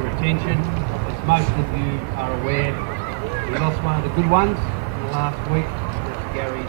your attention. As most of you are aware, we lost one of the good ones in the last week. That's Gary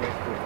Westwood.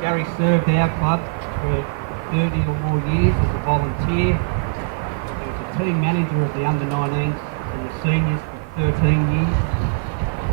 Gary served our club for 30 or more years as a volunteer. He was a team manager of the under-19s and the seniors for 13 years.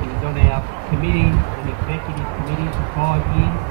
He was on our committee, an executive committee, for 5 years.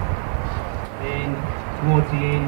And towards the end,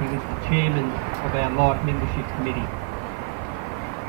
he was the chairman of our life membership committee.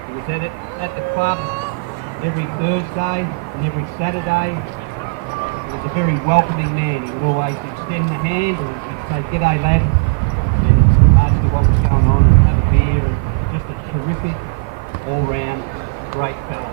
He was at the club every Thursday and every Saturday. He was a very welcoming man. He would always extend the hand and he'd say, "G'day lad," and ask you what was going on and have a beer, and just a terrific, all-round, great fellow.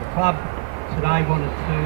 The club today wanted to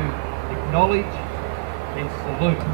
acknowledge and salute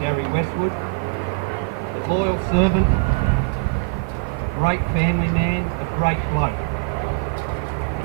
Gary Westwood, a loyal servant, a great family man, a great bloke.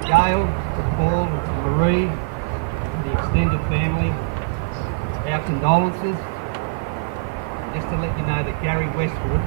To Gail, to Paul and to Marie, to the extended family, our condolences. And just to let you know that Gary Westwood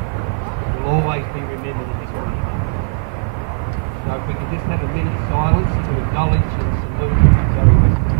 will always be remembered in this country. So if we could just have a minute's silence to acknowledge and salute Gary Westwood.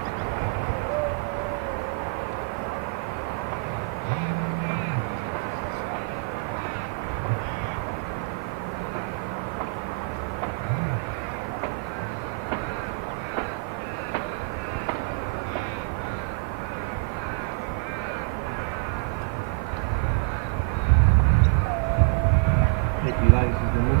Thank you, ladies and gentlemen.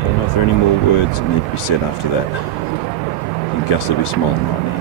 I don't know if there are any more words that need to be said after that. I think Gus will be smiling right now.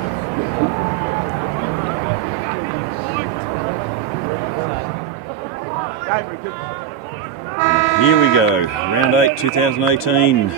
Here we go, round 8, 2018.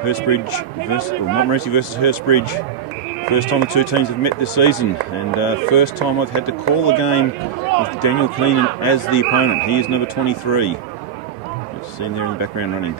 Montmorency versus Hurstbridge. First time the two teams have met this season, and first time I've had to call a game with Daniel Keenan as the opponent. He is number 23. Just seen there in the background running.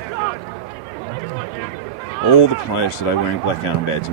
All the players today wearing black armbands,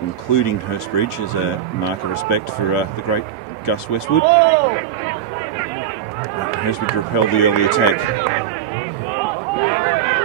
including Hurstbridge, as a mark of respect for the great Gus Westwood. Hurstbridge repelled the early attack.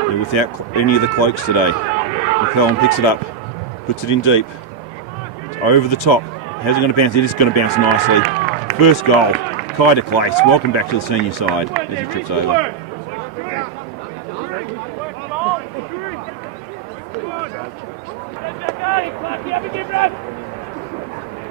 They're without any of the cloaks today. McClellan picks it up, puts it in deep. It's over the top. How's it going to bounce? It is going to bounce nicely. First goal, Kai de Clace. Welcome back to the senior side as he trips over.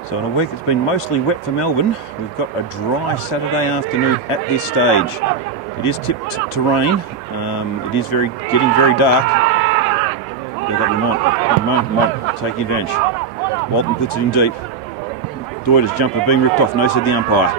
So on a week that's been mostly wet for Melbourne, we've got a dry Saturday afternoon at this stage. It is tipped to rain. It is getting very dark. We've got Lamont taking advantage. Walton puts it in deep. Doyter's jumper being ripped off, no said the umpire.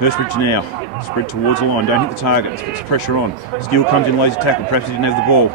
Hurstbridge now, spread towards the line, don't hit the target, puts pressure on. Steele comes in, lays a tackle, perhaps he didn't have the ball.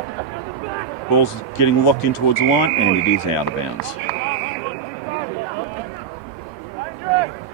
Ball's getting locked in towards the line, and it is out of bounds.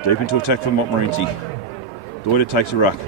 Deep into attack for Montmorency. Doyter takes a ruck.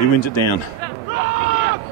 He wins it down.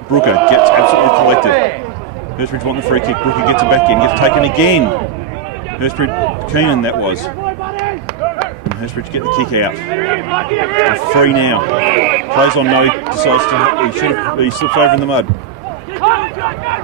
Brooker gets absolutely collected. Hurstbridge want the free kick. Brooker gets it back in. Gets taken again. Hurstbridge, Keenan that was. And Hurstbridge get the kick out. They're free now. Plays on no. Decides he slips over in the mud.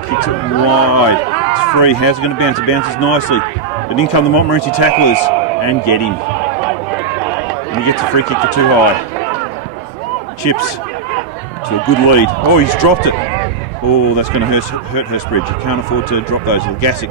Kicks it wide. It's free. How's it going to bounce? It bounces nicely. But in come the Montmorency tacklers and get him. And he gets a free kick for too high. Chips to a good lead. Oh, he's dropped it. Oh, that's going to hurt Hurstbridge. You can't afford to drop those. Lagasic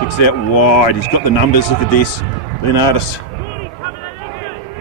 kicks it out wide. He's got the numbers. Look at this. Leonardis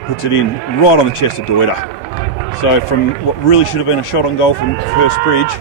puts it in right on the chest of Doyter. So from what really should have been a shot on goal from Hurstbridge,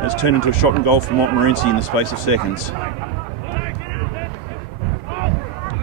has turned into a shot on goal from Montmorency in the space of seconds.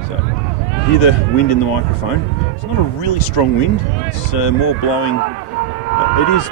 So hear the wind in the microphone. It's not a really strong wind. It's more blowing. It is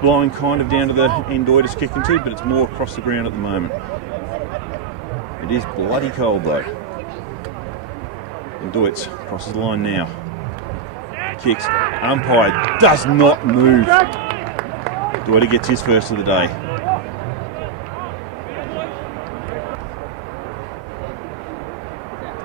blowing kind of down to the end Doyd is kicking to, but it's more across the ground at the moment. It is bloody cold though. And Doyd crosses the line now. Kicks. Umpire does not move. Doyd gets his first of the day.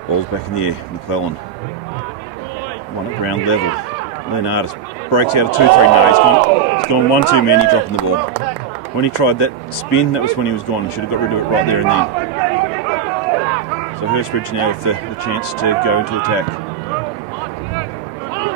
Ball's back in the air. McClellan. One at ground level. Leonardis breaks out of 2-3. No, he's gone one too many dropping the ball. When he tried that spin, that was when he was gone. He should have got rid of it right there and then. So Hurstbridge now with the chance to go into attack.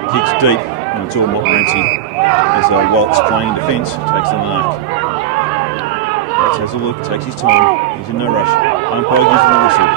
Kicks deep, and it's all Montmorency as Waltz playing defence takes the mark. Waltz has a look, takes his time. He's in no rush. Umpire gives him the whistle.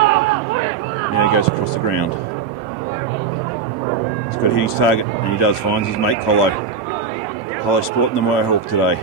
Now he goes across the ground. He's got to hit his target, and he does. Finds his mate Colo. Colo sporting the Mohawk today.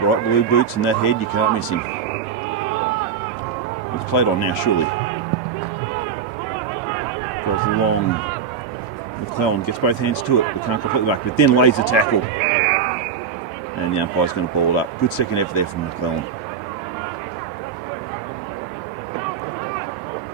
Bright blue boots and that head, you can't miss him. It's played on now, surely. Goes long. McClellan gets both hands to it, but can't completely back, but then lays the tackle. And the umpire's going to ball it up. Good second effort there from McClellan.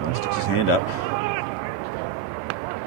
And sticks his hand up.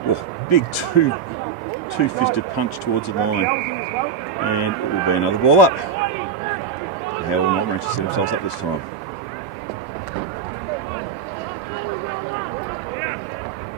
Oh, big two-fisted punch towards the line. And it will be another ball up. How will Montmorency set themselves up this time?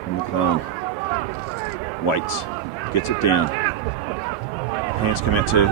And McClellan waits, gets it down. Hands come out to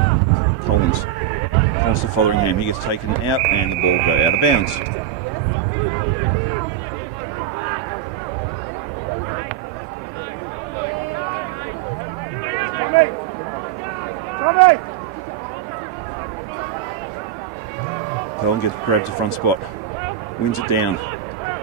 Collins. Collins to Fotheringham. He gets taken out and the ball goes out of bounds. Collins grabs the front spot, wins it down.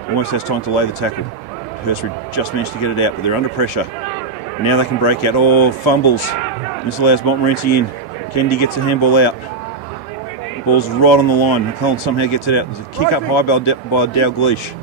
Almost has time to lay the tackle. Hurstbridge just managed to get it out, but they're under pressure. Now they can break out. Oh, fumbles. This allows Montmorency in. Kennedy gets the handball out. The ball's right on the line. McClellan somehow gets it out. There's a kick up high by Dalgleish.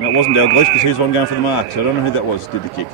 No, it wasn't Dalgleish because he was the one going for the mark, so I don't know who that was did the kick.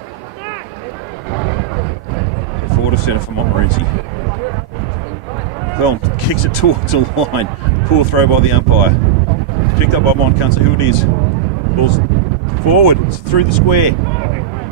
So forward of centre for Montmorency. McClellan kicks it towards the line. Poor throw by the umpire. It's picked up by Mont, can't see who it is. Ball's forward, it's through the square.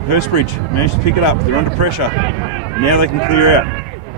Hurstbridge managed to pick it up. They're under pressure. Now they can clear out.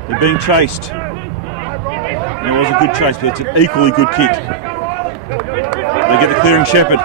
They're being chased. And it was a good chase, but it's an equally good kick. They get the clearing shepherd.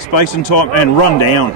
Space and time and run down.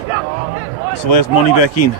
This allows Monty back in.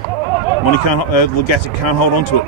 Monty can't, Legatic can't hold on to it.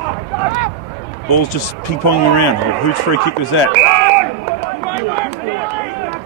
Ball's just ping-ponging around. Oh, whose free kick was that?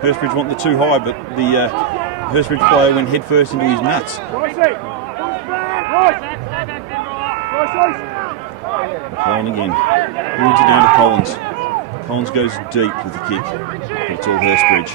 Hurstbridge want the too high, but the Hurstbridge player went head first into his nuts. Collins again. Moves it down to Collins. Collins goes deep with the kick. It's all Hurstbridge.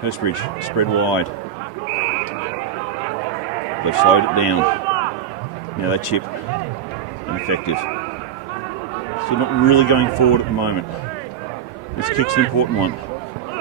Hurstbridge spread wide. They've slowed it down. Now they chip. Ineffective. So not really going forward at the moment. This kick's an important one.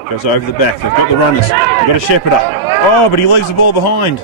Goes over the back. They've got the runners. They've got a shepherder. Oh, but he leaves the ball behind.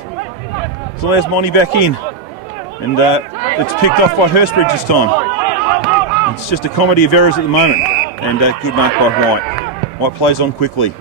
So there's Monty back in. And it's picked off by Hurstbridge this time. It's just a comedy of errors at the moment. And good mark by White. White plays on quickly.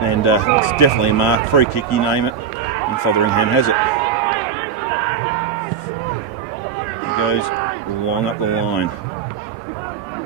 And it's definitely a mark. Free kick, you name it. And Fotheringham has it. He goes long up the line.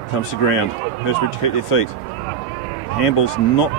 Comes to ground. Hurstbridge keep their feet. Handball's not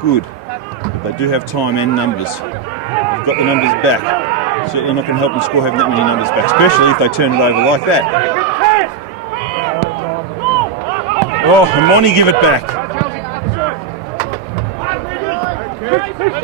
good. But they do have time and numbers. They've got the numbers back. Certainly not going to help them score having that many numbers back, especially if they turn it over like that. Oh, and Monty give it back.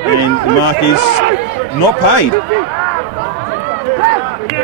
And the mark is not paid.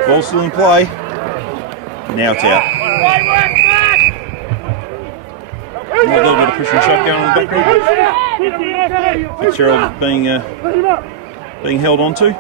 Ball still in play. Now it's out. A little bit of push and shove going on in the background. Fitzgerald being held onto.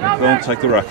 McClellan take the ruck.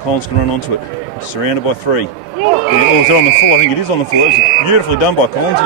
Collins can run onto it. He's surrounded by three. Oh, is it on the full? I think it is on the full. It was beautifully done by Collins. He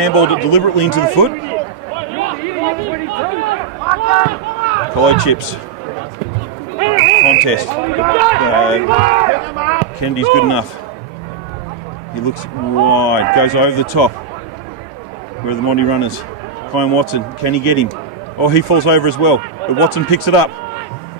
handballed it deliberately into the foot. Collo chips. Contest. Kennedy's good enough. He looks wide, goes over the top. Where are the Monty runners? Kyan Watson, can he get him? Oh, he falls over as well. But Watson picks it up.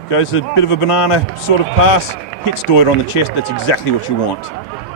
Goes a bit of a banana sort of pass. Hits Doyd on the chest. That's exactly what you want.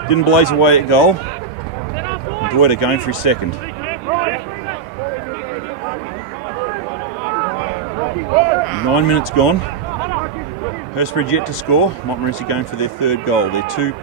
Didn't blaze away at goal. Doyd going for his second. 9 minutes gone. Hurstbridge yet to score. Montmorency going for their third goal. They're two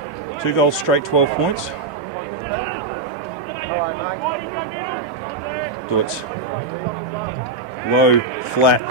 goals straight, 12 points. Doyd's low, flat.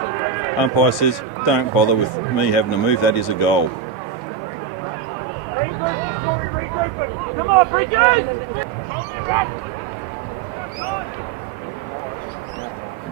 Umpire says, don't bother with me having to move. That is a goal. Come on, Bridges!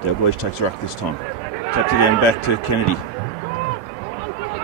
Dalglish takes a ruck this time. Taps it down back to Kennedy.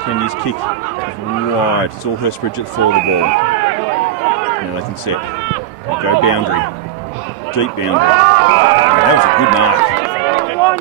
Kennedy's kick is wide. It's all Hurstbridge at the fall of the ball. Now they can set. They go boundary. Deep boundary. Oh, that was a good mark.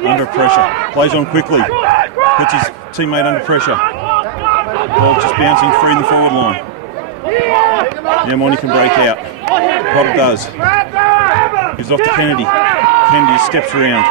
Under pressure. Plays on quickly. Puts his teammate under pressure. Ball just bouncing free in the forward line. Now Monty can break out. Potter does. He's off to Kennedy. Kennedy steps around.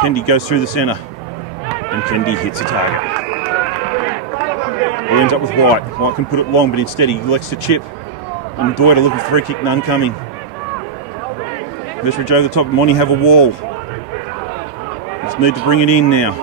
Kennedy goes through the centre. And Kennedy hits the target. He ends up with White. White can put it long, but instead he elects to chip. And Doyd looking for free kick, none coming. Hurstbridge over the top. Monty have a wall. Just need to bring it in now.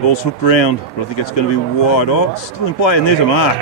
Ball's hooked round, but I think it's going to be wide. Oh, it's still in play, and there's a mark.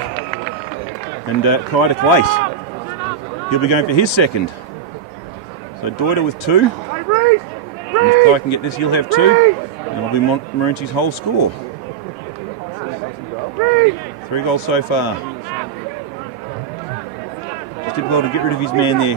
And Kai de Clace. He'll be going for his second. So Doyd with 2. And if Kai can get this, he'll have 2. And it'll be Montmorency's whole score. 3 goals so far. Just did well to get rid of his man there.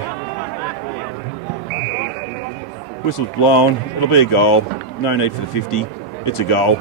Whistle's blown. It'll be a goal. No need for the 50. It's a goal.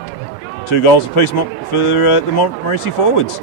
2 goals apiece for the Montmorency forwards.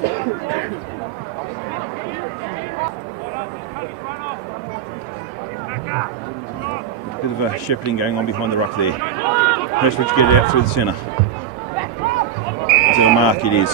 Bit of a shepherding going on behind the ruck there. Hurstbridge get it out through the centre. Is it a mark? It is.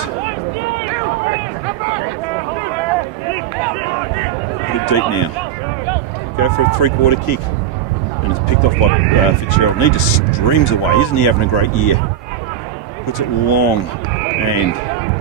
Put it deep now. Go for a 3-quarter kick. And it's picked off by Fitzgerald. And he just streams away. Isn't he having a great year? Puts it long and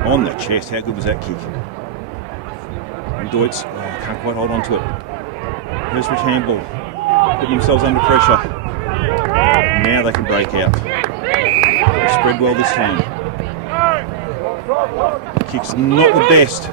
on the chest. How good was that kick? And Deutz can't quite hold on to it. Hurstbridge handball. Putting themselves under pressure. Now they can break out. Spread well this time. The kick's not the best.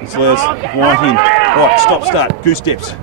This allows White in. White, stop, start, goose steps.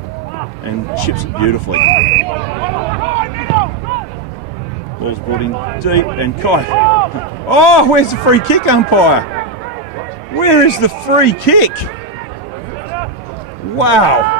And ships it beautifully. Ball's brought in deep, and Kai. Oh, where's the free kick, umpire? Where is the free kick? Wow.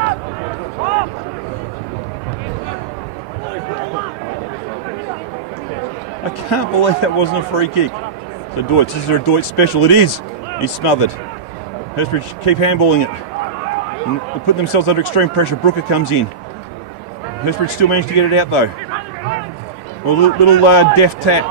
I can't believe that wasn't a free kick. So Deutz, this is a Deutz special. It is. He's smothered. Hurstbridge keep handballing it. And they're putting themselves under extreme pressure. Brooker comes in. Hurstbridge still managed to get it out though. Well, little deft tap.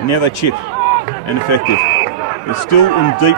And now they chip. And effective. They're still in deep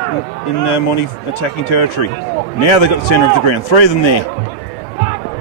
in Monty attacking territory. Now they've got the centre of the ground. 3 of them there.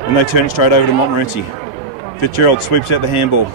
And they turn it straight over to Montmorency. Fitzgerald sweeps out the handball.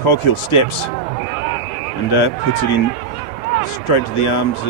Coghill steps. And puts it in straight to the arms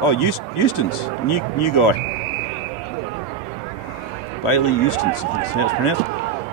of Euston's, new guy. Bailey Euston's, I think that's how it's pronounced.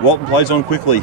Walton plays on quickly.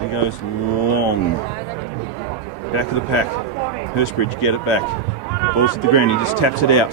He goes long. Back of the pack. Hurstbridge get it back. Ball's at the ground, he just taps it out.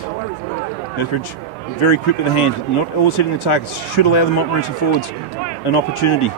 Hurstbridge very quick with the hands, but not always hitting the targets. Should allow the Montmorency forwards an opportunity.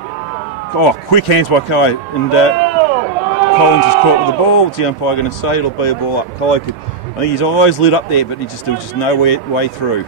Oh, quick hands by Kai. And Collins is caught with the ball. What's the umpire going to say? It'll be a ball up. I think his eyes lit up there, but there was just no way through.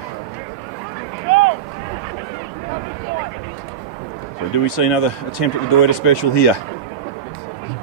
So do we see another attempt at the Doyd special here?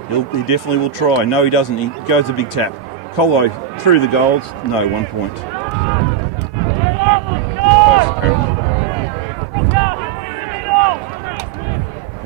He definitely will try. No, he doesn't. He goes a big tap. Colo through the goals. No, 1 point.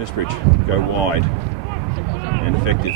Hurstbridge go wide and effective.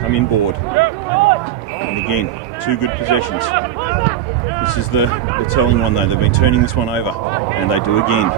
Come inboard. And again, 2 good possessions. This is the telling one though. They've been turning this one over, and they do again.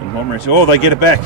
And Montmorency, oh, they get it back.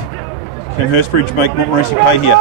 Can Hurstbridge make Montmorency pay here?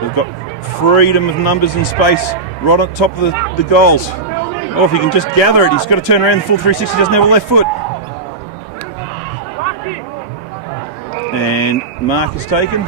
They've got freedom of numbers and space right on top of the goals. Oh, if he can just gather it, he's got to turn around the full 360, doesn't have a left foot. And mark is taken.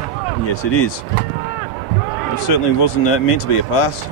Yes, it is. It certainly wasn't meant to be a pass.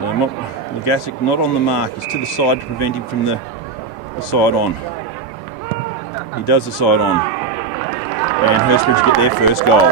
So Legasic not on the mark. He's to the side to prevent him from the side on. He does the side on. And Hurstbridge get their first goal.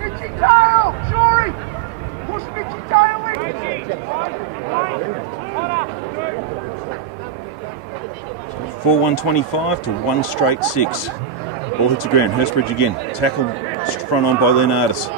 Mickey Tail! Shorey! Push Mickey Tail in! 4-1-25 to 1 straight 6. Ball hits the ground. Hurstbridge again. Tackled front on by Leonardis.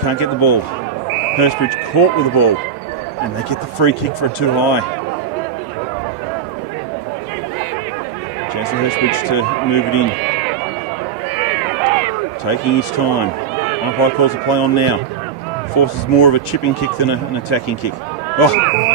Can't get the ball. Hurstbridge caught with the ball. And they get the free kick for a too high. Chance for Hurstbridge to move it in. Taking his time. Umpire calls a play on now. Forces more of a chipping kick than an attacking kick. Oh,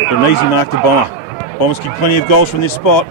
but an easy mark to Bomber. Bombers kick plenty of goals from this spot.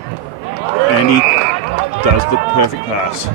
And he does the perfect pass. So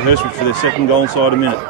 Hurstbridge for their second goal inside a minute.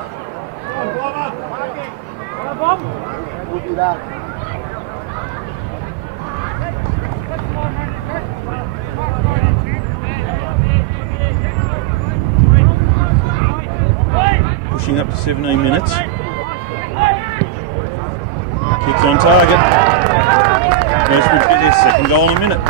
Pushing up to 17 minutes. Kicks on target. Hurstbridge get their second goal in a minute.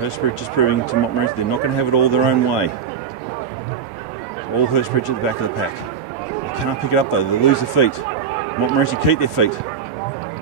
Hurstbridge is proving to Montmorency they're not going to have it all their own way. All Hurstbridge at the back of the pack. They can't pick it up though, they lose their feet. Montmorency keep their feet.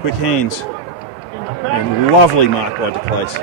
Quick hands. And lovely mark by De Clace.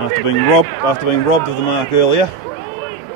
After being robbed of the mark earlier,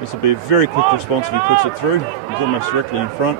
this will be a very quick response if he puts it through. He's almost directly in front.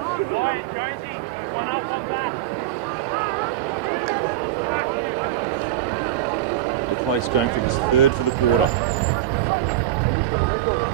De Clace going for his third for the quarter.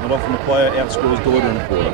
Not often a player outscores Deuter in a quarter.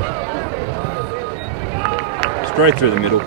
Straight through the middle.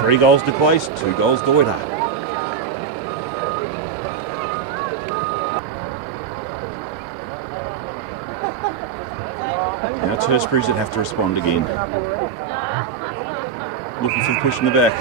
3 goals De Clace, 2 goals Deuter. Now it's Hurstbridge that have to respond again. Looking for the push in the back.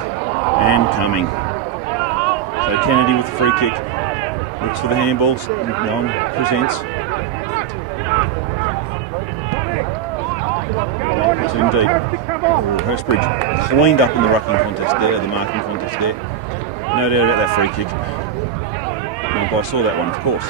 And coming. So Kennedy with the free kick. Looks for the handballs. No one presents. It's in deep. Hurstbridge cleaned up in the rucking contest there, the marking contest there. No doubt about that free kick. And I saw that one, of course.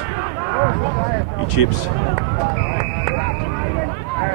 He chips.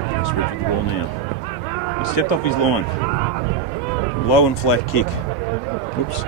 Hurstbridge with the ball now. He stepped off his line. Low and flat kick. Oops.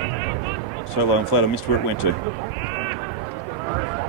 So low and flat, I missed where it went to.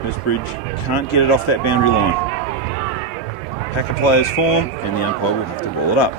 Hurstbridge can't get it off that boundary line. Pack of players form, and the umpire will have to roll it up.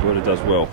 Deuter does well.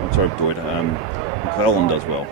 I'm sorry, McClellan does well.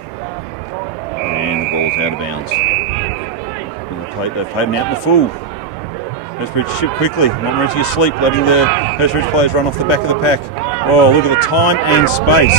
And the ball's out of bounds. They've played him out in the full. Hurstbridge chip quickly. Montmorency asleep, letting the Hurstbridge players run off the back of the pack. Oh, look at the time and space.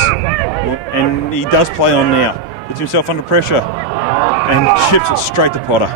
And he does play on now. Puts himself under pressure and chips it straight to Potter.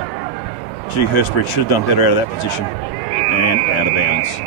Gee, Hurstbridge should have done better out of that position. And out of bounds.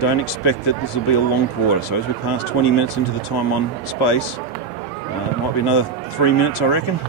Don't expect that this will be a long quarter. So as we pass 20 minutes into the time on space, it might be another 3 minutes, I reckon.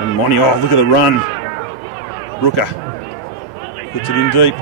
And Monty, oh, look at the run. Brooker puts it in deep.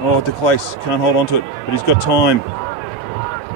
Oh, De Clace can't hold on to it, but he's got time.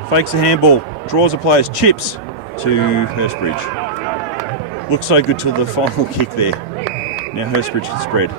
Fakes a handball, draws the players, chips to Hurstbridge. Looks so good till the final kick there. Now Hurstbridge can spread.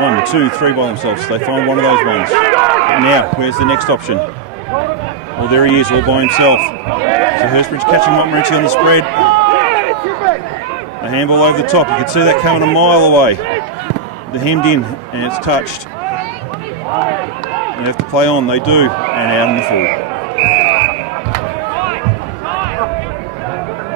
1, 2, 3 by themselves. They find one of those ones. But now, where's the next option? Well, there he is, all by himself. So Hurstbridge catching Montmorency on the spread. A handball over the top. You can see that coming a mile away. The hemmed in, and it's touched. They have to play on. They do, and out in the full.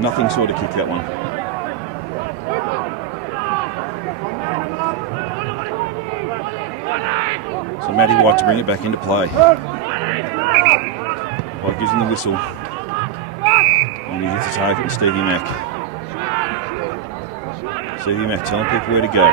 Nothing sort of kick that one. So Matty White to bring it back into play. White gives him the whistle. And he hits the target with Stevie Mack. Stevie Mack telling people where to go.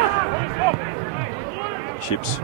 Chips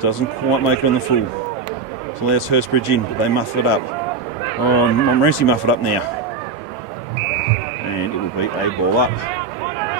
doesn't quite make it on the full. It allows Hurstbridge in, but they muff it up. Oh, Montmorency muff it up now. And it will be a ball up.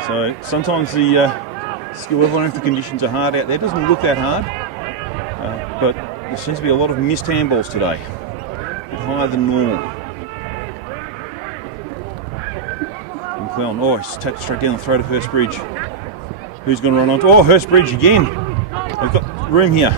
So sometimes the skill level, if the conditions are hard out there, doesn't look that hard. But there seems to be a lot of missed handballs today. A bit higher than normal. McClellan, oh, he's tapped straight down the throat of Hurstbridge. Who's going to run on? Oh, Hurstbridge again. They've got room here.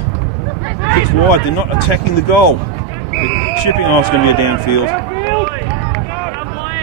Kicks wide, they're not attacking the goal. They're chipping, oh, it's going to be a downfield.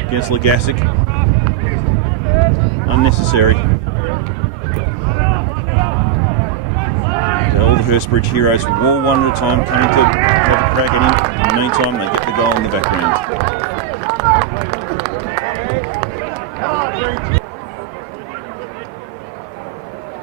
Against Legasic. Unnecessary. All the Hurstbridge heroes, wall one at a time, coming to have a crack at him. In the meantime, they get the goal in the background.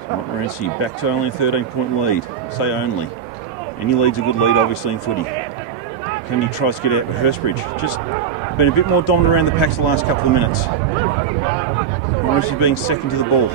So Montmorency back to only a 13-point lead. Say only. Any lead's a good lead, obviously, in footy. Can he try to get out with Hurstbridge? Just been a bit more dominant around the packs the last couple of minutes. Montmorency being second to the ball.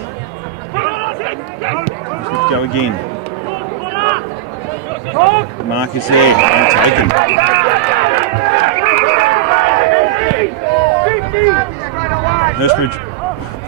Let's go again. The mark is there and taken. Hurstbridge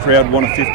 crowd won a 50.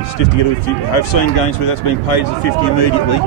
It's stiff to get a 50. I've seen games where that's been paid as a 50 immediately.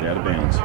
Out of bounds.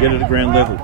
Get it at ground level.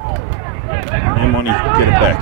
And Monty get it back.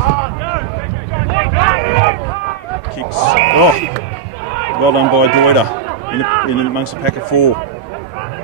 Kicks. Oh! Well done by Doida in amongst a pack of 4.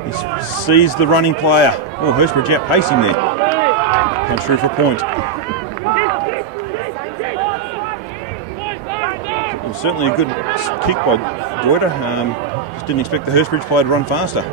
He sees the running player. Oh, Hurstbridge outpacing there. Comes through for a point. It was certainly a good kick by Doida. Just didn't expect the Hurstbridge player to run faster.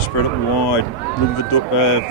Spread it wide, looking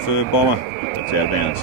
for Bomber. It's out of bounds.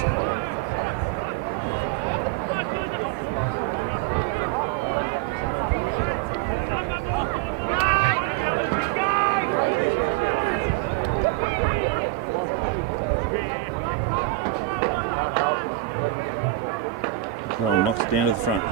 Well, knocks it down to the front.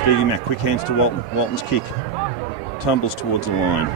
Stevie Mack, quick hands to Walton. Walton's kick tumbles towards the line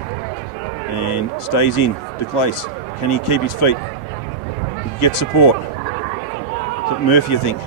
and stays in. DeClace. Can he keep his feet? He can get support. Is it Murphy, I think?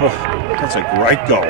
Oh, that's a great goal.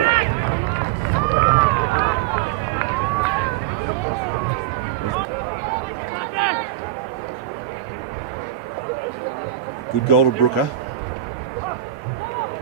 Good goal to Brooker.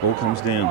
Ball comes down.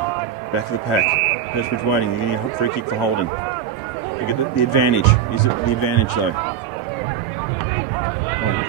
Back of the pack. Hurstbridge waiting. They're going to get a free kick for Holden. They get the advantage. Is it the advantage though?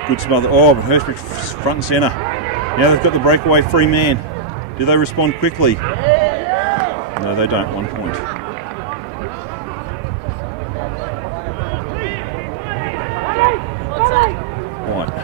Good smother. Oh, but Hurstbridge front and centre. Now they've got the breakaway free man. Do they respond quickly? No, they don't. 1 point. White.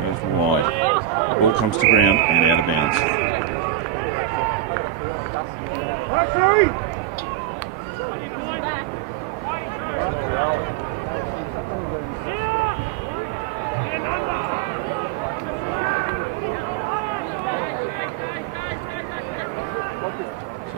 Goes wide. The ball comes to ground and out of bounds.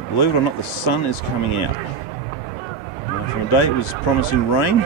Believe it or not, the sun is coming out. From a day it was promising rain,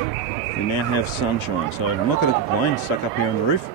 we now have sunshine. So I'm not going to complain, stuck up here on the roof.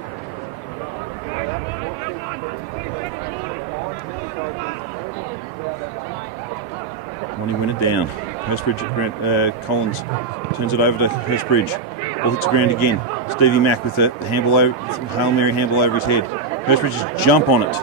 Monty Winner batted down. Hurstbridge, Collins turns it over to Hurstbridge. Ball hits the ground again. Stevie Mack with the handball over, Hail Mary handball over his head. Hurstbridge just jump on it.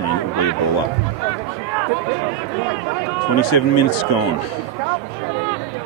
And it will be a ball up. 27 minutes gone.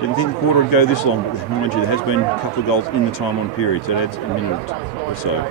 Didn't think the quarter would go this long, but mind you, there has been a couple of goals in the time on period, so that adds a minute or so.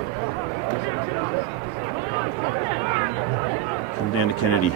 Come down to Kennedy.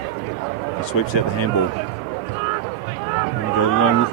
He sweeps out the handball. And we go along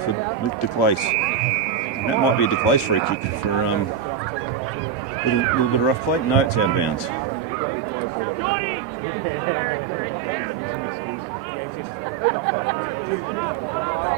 for Luke DeClace. And that might be a DeClace free kick for a little bit of rough play. No, it's out of bounds.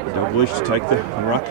Dalglish to take the ruck.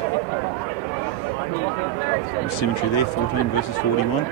There's symmetry there, 14 versus 41.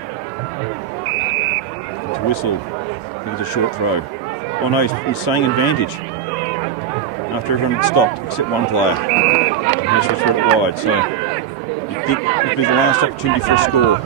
To whistle. I think it's a short throw. Oh no, he's saying advantage. After everyone had stopped, except one player. And he's just threw it wide, so you'd think it'd be the last opportunity for a score.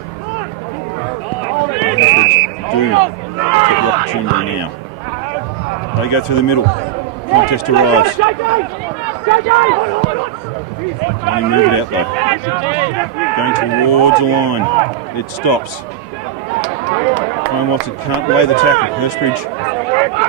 Hurstbridge do get the opportunity now. They go through the middle. Contest arrives. Can he move it out though? Going towards the line. It stops. Ryan Watson can't lay the tackle. Hurstbridge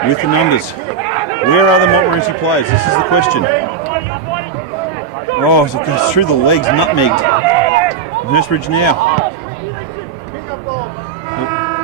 with the numbers. Where are the Montmorency players? This is the question. Oh, so it goes through the legs, nutmegged. Hurstbridge now.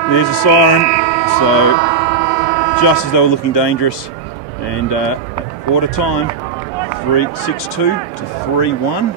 There's a siren. So just as they were looking dangerous. And quarter time, 6-2 to 3-1.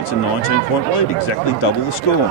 It's a 19-point lead, exactly double the score.